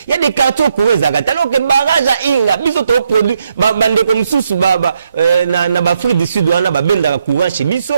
y a des quartiers où zakati alors que barrage à inga biso to produit Bandeko msusu na Afrique du Sud wana ba benda courant chez biso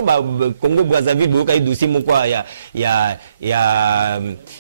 Congo Brazzaville boka dossier moko ya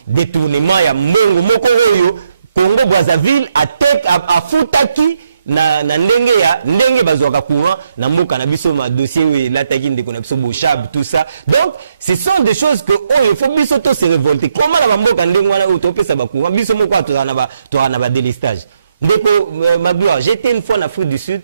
détournement ya mbongo moko oyo Congo Brazzaville a futaki na ndenge bazwaka courant na mboka na biso ma dossier la taki ndeko na biso bochab tout ça. Donc ce sont des choses que il faut biso to se révolter. Comment la mboka ndenge wana utopesa ba courant biso moko to na ba délestage. Ndeko ma gloire, j'étais une fois en Afrique du Sud,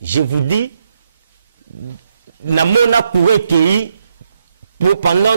je vous dis na mona pour accueillir pendant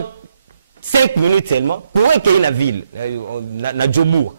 5 minutes seulement pour accueillir la ville na Djobour.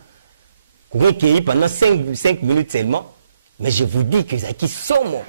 Recueilli pendant 5 minutes seulement, mais je vous dis que ça qui sont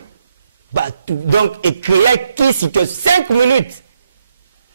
donc écrire qui si que 5 minutes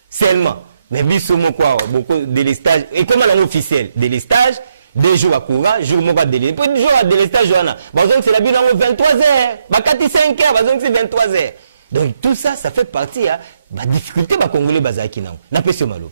seulement. Mais bisomo quoi, beaucoup de délestage. Et comment l'officiel délestage, 2 jours à courant, jour mois de délestage. Puis 2 jours à délestage, donc c'est la ville en 23h, 45h, donc c'est 23h. Donc tout ça, ça fait partie de la difficulté de Congolais bazaki na. Na pesi malo.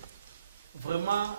Vraiment,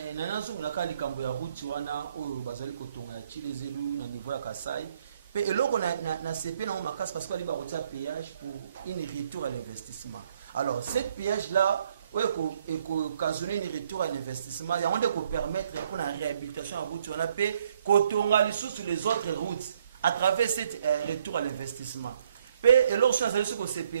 nanazo mulaka likambo ya route wana oyo bazali kotonga ci les élus na niveau ya Kasai. Mais eloko na CP na makas parce que ali ba route péage pour une retour à l'investissement. Alors cette péage là ko occasionner une retour à l'investissement, ya onde ko permettre pour la réhabilitation à route wana pe kotonga lisusu les autres routes à travers cette retour à l'investissement. Pe eloko so azali ko CP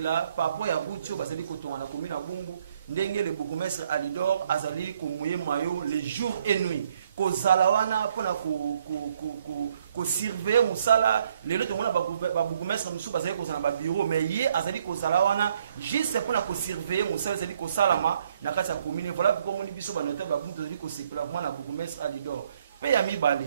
là par rapport ya route yo bazali kotonga na commune ya Bungu. Ndenge le bourgmestre Alidor azali komouye mayo les jours et nuits ko zalawana pona ko surveiller musala les autres mona ba bourgmestre musu bazali ko zana ba bureau mais yé azali ko zalawana juste pona ko surveiller musala azali ko salama na kati ya commune. Voilà pourquoi moni biso ba notable ba buntu azali ko sepela na bourgmestre Alidor pe ya mibale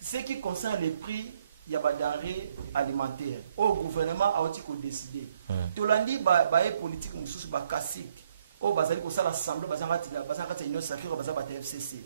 ce qui concerne les prix ya ba denrées alimentaires au gouvernement a aussi ko décider tolandi ba politique mususu ba classique. Oh, bazali ko sala assemblée bazangati union sacrée bazabata FCC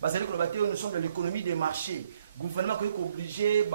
bazali ko baté nous sommes de l'économie des marchés gouvernement ko obligé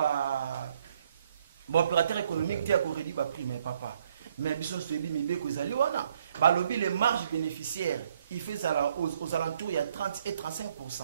opérateur économique qui a ko réduit ba prix mais papa mais biso soyebi mibe ko zali wana ba lobby les marges bénéficiaires il fait ça aux alentours il y a 30 et 35%.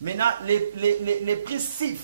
Maintenant les prix CIF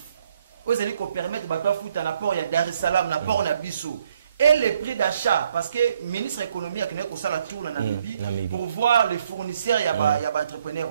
aux allez ko permettre ba to futa na port ya Dar es Salaam na port na biso. Et les prix d'achat, parce que le ministre de l'économie a fait la tour en Namibie pour voir les fournisseurs, il y a des entrepreneurs.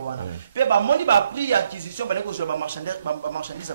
Puis, il y a prix d'acquisition, il y a des marchandises.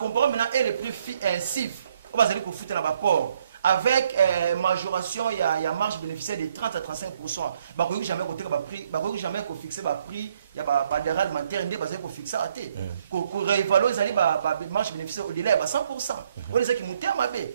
Comparer maintenant et les prix CIF, on va aller pour foutre dans le port. Avec majoration, il y a marge bénéficiaire de 30 à 35%. Il n'y a jamais fixé le prix, il y a des alimentaires, il y a fixé à thé. Pour réévaluer la marge bénéficiaire au-delà, il y a 100%. On les a qui montent à ma baie.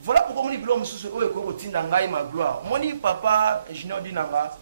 Voilà pourquoi mon diplôme sous ma gloire. Mon papa Junior Dinanga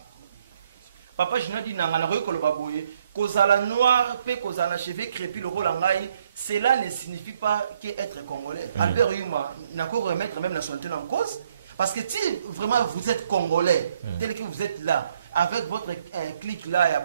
na koyekolo baboye kozala noir pe kozala cheveux crépus le rôle ngai, cela ne signifie pas qu'être congolais. Albert Yuma n'a qu'à remettre même la nationalité en cause parce que si vraiment vous êtes congolais tel que vous êtes là avec votre clic là il y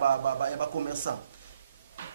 a commerçant.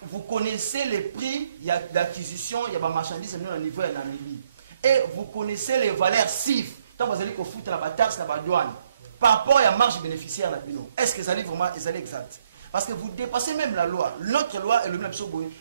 Vous connaissez les prix d'acquisition, il y a des marchandises au niveau de Namibie. Et vous connaissez les valeurs CIF. Quand vous allez foutre la taxe, la douane, par rapport à la marge bénéficiaire, est-ce que ça allait vraiment exact? Parce que vous dépassez même la loi. Notre loi est le même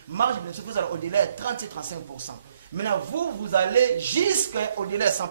marge bénéficiaire au-delà de 30-35%. Maintenant, vous allez jusqu'au-delà de 100%.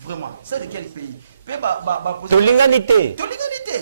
Vraiment. C'est de quel pays? L'égalité.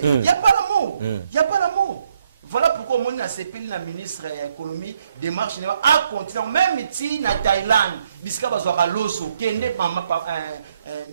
Il n'y a pas l'amour. Il n'y a pas l'amour. Voilà pourquoi on a CP le ministre de l'économie démarche à continuer même ici na Thaïlande bisika bazwaka loso kende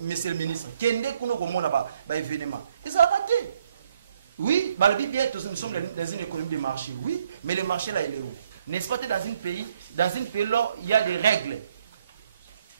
monsieur le ministre kende kuno komona ba événement ils ont raté. Oui, bien nous sommes dans une économie de marché, oui, mais le marché là il est où? N'est-ce pas que dans un pays là il y a des règles.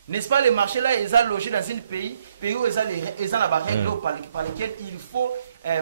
N'est-ce pas, les marchés là, ils sont logés dans un pays où ils ont des règles par lesquelles il faut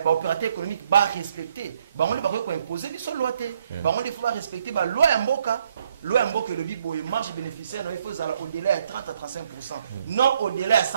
l'opérateur économique respecter. On va imposer les seules lois. On faut respecter la loi Mboka. Loi Mboka, le marge bénéficiaire, il faut au-delà de 30 à 35%, non au-delà de 100%.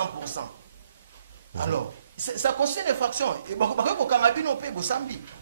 Alors, ça concerne les fractions. Et beaucoup de Kamabino paye,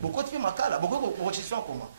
beaucoup de Makala, beaucoup de comment.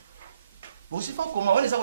On les a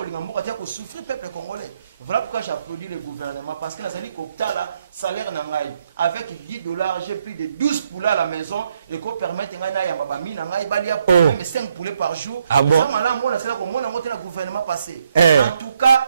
souffrir le peuple congolais. Voilà pourquoi j'applaudis le gouvernement. Parce que nous avons salaire avec 10 $, j'ai plus de 12 poulets à la maison et qu'on permet de 5 poulets par jour. Ah bon? Le gouvernement passé. En tout cas,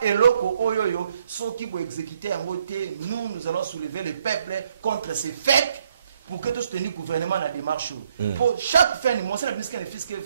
ceux qui vont exécuter en côté, nous allons soulever le peuple contre ces faits pour que tout ce gouvernement a des démarches. Pour chaque fin du mois, c'est la fiscale $20.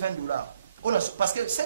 Parce que ça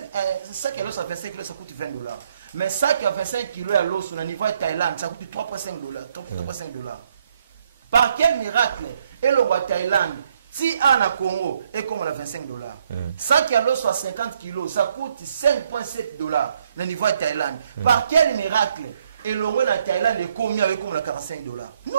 qui est ça fait 5 kg, ça coûte $20. Mais ça qui a 25 kg à l'os au niveau de Thaïlande, ça coûte $3,5. Par quel miracle, et le roi Thaïlande, si on a Congo, et comme on a $25. Ça qui a l'os à 50 kg, ça coûte $5,7 au niveau de Thaïlande. Par quel miracle, et le roi de Thaïlande est commis avec comme $45. Non,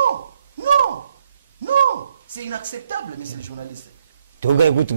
non, non. C'est inacceptable, messieurs les journalistes. Écoute,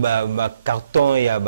carton, il y a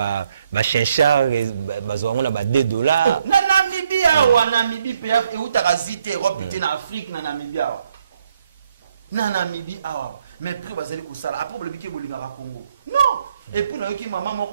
un chinchard, il y a $2. Na Namibie, Namibie, et où tu as zité, Europe, en Afrique, na Namibie. Na Namibie, mais prix, vous allez ça. Après, vous allez dire que vous Congo. Non. Et puis, nous avons maman,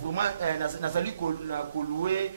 vraiment, nous allons louer.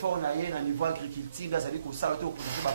Fort na niveau agriculture, nous allons ça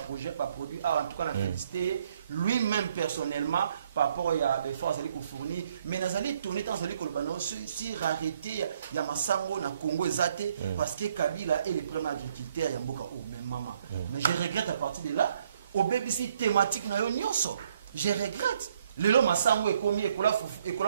projet, produit. En tout cas, on a félicité lui-même personnellement par rapport à des forces qu'on fournit. Mais nous allons tourner dans le si rareté, il y a Massango na Congo Zate parce que Kabila est le premier agriculteur, il y a beaucoup même maman. Mais je regrette à partir de là, au BBC thématique na nyonso. Je regrette. Le lot Massango est commis et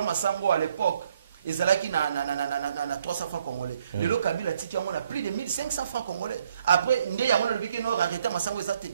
Massango à l'époque. Et c'est là qui a 300 francs congolais. Le lot Kabila Tiki a plus de 1500 francs congolais. Après, il y a un arrêté à Massango Zate.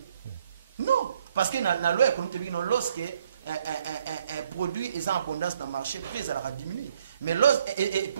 Non, parce que dans la loi économique, lorsque un produit est en abondance dans le marché, le prix va diminuer. Mais lorsque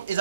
c'est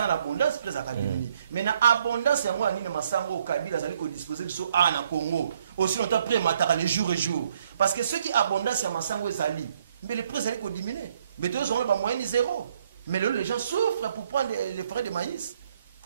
en abondance, le prix va diminuer. Mais dans l'abondance, il y a un Massango au Kabila qui dispose de ça en Congo. Aussi longtemps, le prix les jours et jours. Parce que ceux qui abondance, c'est Massango Zali. Mais les prix vont diminuer. Mais deux ans, moyenne zéro. Mais les gens souffrent pour prendre les frais de maïs.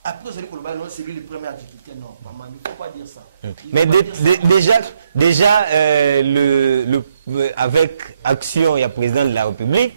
Après, c'est lui le premier agriculteur. Non, maman, il ne faut pas dire ça. Mais déjà avec Action, il y a le président de la République,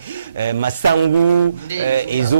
Massango, ils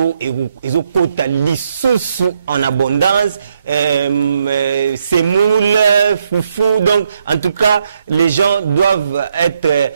ont potalisé en abondance, semoule, foufou. Donc, en tout cas, les gens doivent être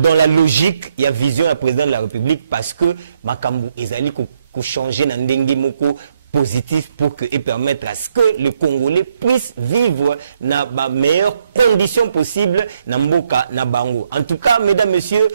dans la logique. Il y a vision du président de la République parce que Makambu, ils allaient changer dans Ndengi Moko positif pour que, et permettre à ce que le Congolais puisse vivre dans les meilleures conditions possibles dans Mboka, na Bango. En tout cas, mesdames, messieurs,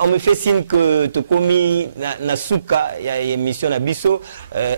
on me fait signe que tu commis na Souka, il y a une émission à Bisso,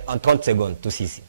en 30 secondes, tous ici.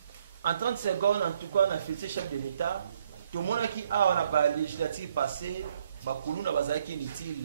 En 30 secondes, en tout cas, on a fait chef de l'État. Tout le monde qui a la législative passée, Bakuluna bazaki inutile,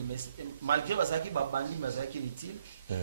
malgré bazaki babandi bazaki inutile,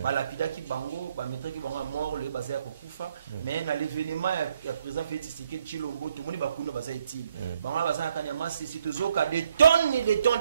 balapida ki bango, bametre ki bango mort le bazaki kokufa, mais dans l'événement il y a président fait ticket Chilombo, tout le monde Bakuluna bazaki utile. Bango bazaki kanyama c'est tozoka des tonnes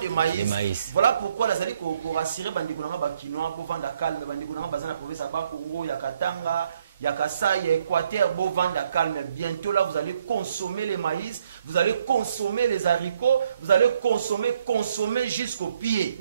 de maïs. Voilà pourquoi la zali ko rassurer bandi kunanga bakinois pour vendre calme, bandi kunanga bazana province ba Congo ya Katanga. Il y a Kassai, il y a Équateur, beau vent à calme. Bientôt là, vous allez consommer les maïs, vous allez consommer les haricots, vous allez consommer jusqu'au pied.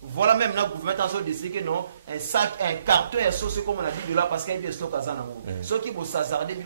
Voilà même là, vous mettez en sorte de dire que non, un sac, un carton, un sauce comme on a dit de là parce qu'il y a des stocks à Zanango. Ceux qui vont s'hazarder,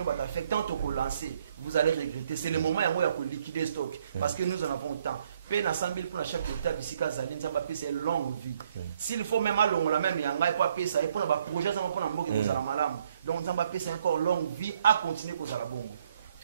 tant qu'on lancer, vous allez regretter. C'est le moment où il y a pour liquider le stock parce que nous en avons autant. Payer 100 000 pour la chef d'État d'ici qu'à Zaline, ça va payer c'est longue vie. S'il faut même à long, la même, il y a un pas payer ça. Et pour le projet, ça va prendre un mot qui vous a la malade. Donc, ça va payer c'est encore longue vie à continuer pour la bombe.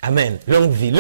Amen. Longue vie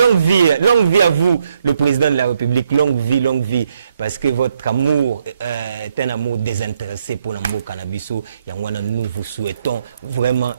à vous, le président de la République. Longue vie. Parce que votre amour est un amour désintéressé pour l'amour cannabis. Nous vous souhaitons vraiment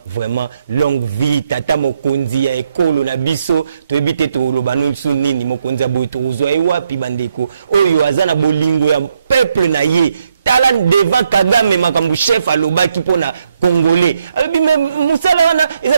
longue vie. Tata Mokonzi ya ekolo na biso. To ebite to lobano sunini Mokonzi aboito uzwa ewapi bandeko. Oyo azana bolingo ya peuple na ye. Tala devant Kagame makambu chef alobaki pona Congolais. Alors mais Moussala wana ils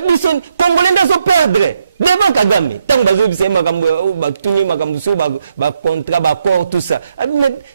Congolais ndazo perdre. devant Kagame, tant que vous avez un contrat, un accord, tout ça.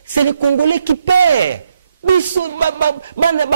C'est les Congolais qui perdent. Les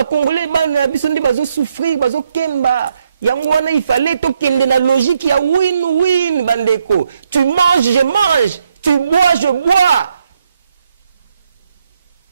Congolais, ils souffrir, ils kemba. Il fallait que la logique, il y a win-win, bandeko. Tu manges, je mange. Tu bois, je bois.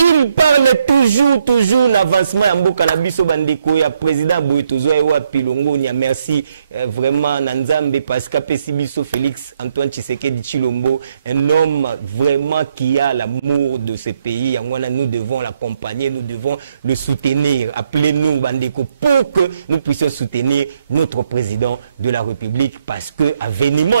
Il parle toujours l'avancement à Mbokanabiso Bandeko, il y a président Bouyetozo et Pilongo, il y a merci vraiment Nanzambe Pascal Pessibiso Félix Antoine Tshisekedi Chilombo, un homme vraiment qui a l'amour de ce pays. Nous devons l'accompagner, nous devons le soutenir. Appelez-nous Bandeko pour que nous puissions soutenir notre président de la République parce que avènement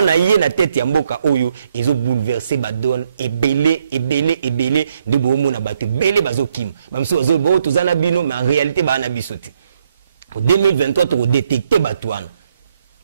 naïe la tête Yamboka Oyo, ils ont bouleversé ma donne et belé de Bomo Nabate. Belé bazokim bamso bazo tozana bino mais en réalité ba na bisote pour 2023 to détecter batwana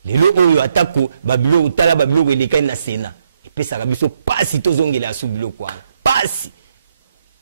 lelo oyo atako babilo utala babilo weleka na Sénat et puis ça biso pasi tozongela subilo kwana pasi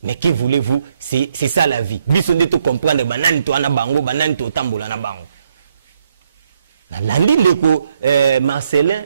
mais que voulez-vous, c'est ça la vie biso ndeto comprendre banani to ana bango banani to tambola na bango na landi leko Marcelin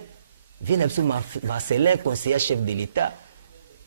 vient absolument Marcelin conseiller chef de l'État.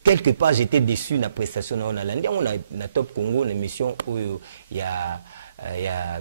Quelque part, j'étais déçu de la prestation. On a Top Congo, une émission où il y a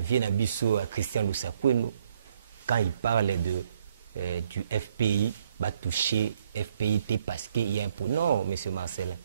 Viena Bisso, Christian Lusakweno, quand il parle du FPI, va toucher FPI parce qu'il y a un peu. Non, M. Marcelin.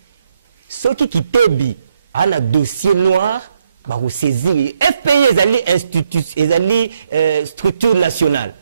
Ceux qui quittent un dossier noir, va vous saisir. FPI, ils allaient structure nationale.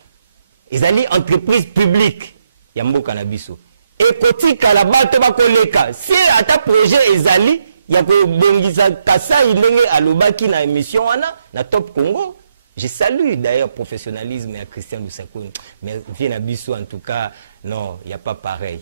Ils allaient entreprise publique. Yambo Canabiso. Et côté Kalabato Bakoleka, si à ta projet ezali, il y a que Bengisa Kassa il est à l'obaki na émission na Top Congo. Je salue d'ailleurs professionnalisme et Christian Lusakoun. Mais Viena Bisso en tout cas, non, il n'y a pas pareil.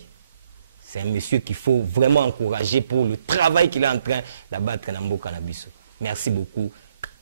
C'est un monsieur qu'il faut vraiment encourager pour le travail qu'il est en train d'abattre na Mboka na Bisso. Merci beaucoup,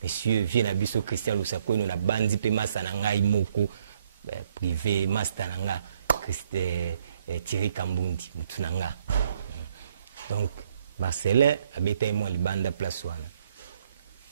monsieur Viena Bisso, Christian Lusakoun, on a bandi pe masananga imoko privé mastananga Thierry Kambundi, Moutunanga. Donc, Marcelin a été moi le banda place wana.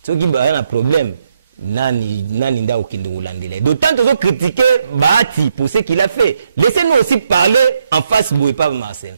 Ce qui a un problème, nani nda okinde holandais. D'autant que vous critiquez Bahati pour ce qu'il a fait. Laissez-nous aussi parler en face de pas Marcelin.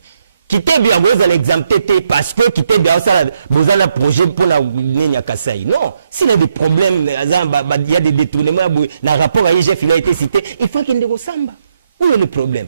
Quittez bien vous allez exempter parce que quittez bien ça vous avez un projet pour la Nenya Kassai. Non, s'il y a des problèmes, il y a des détournements, le rapport à IGF il a été cité, il faut qu'il ne ressemble. Où est le problème?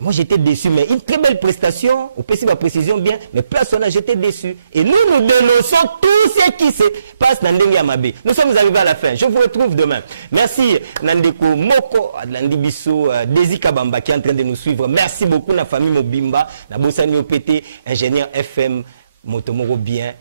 Moi j'étais déçu, mais une très belle prestation, on peut ma précision bien, mais personne n'a été déçu. Et nous dénonçons tout ce qui se passe dans Ndengamabe. Nous sommes arrivés à la fin. Je vous retrouve demain. Merci Nandeko Moko, Landibiso, Desi Kabamba qui est en train de nous suivre. Merci beaucoup la famille Mobimba, la Bossani OPT, ingénieur FM, Motomoro bien.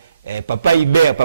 Papa Hubert,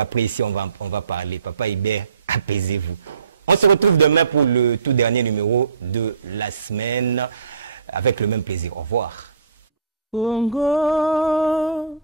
après ici on va parler. Papa Hubert, apaisez-vous. On se retrouve demain pour le tout dernier numéro de la semaine. Avec le même plaisir. Au revoir. Congo,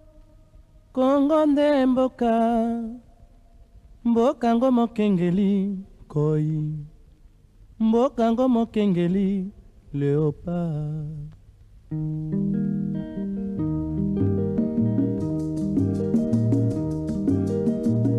Congo nde mboka, mboka ngo mokengeli koi, mboka ngo mokengeli léopard.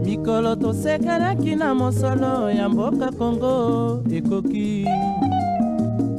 Mikolo tosekanaki na mosolo ya mboka Congo ekoki.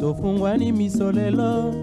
Tofungwani misolelo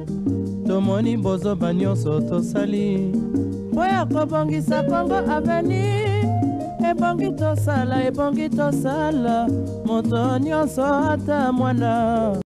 tomoni bozoba nyonso tosali po ya kobongisa Congo aveni ebongi tosala moto nyonso ata mwana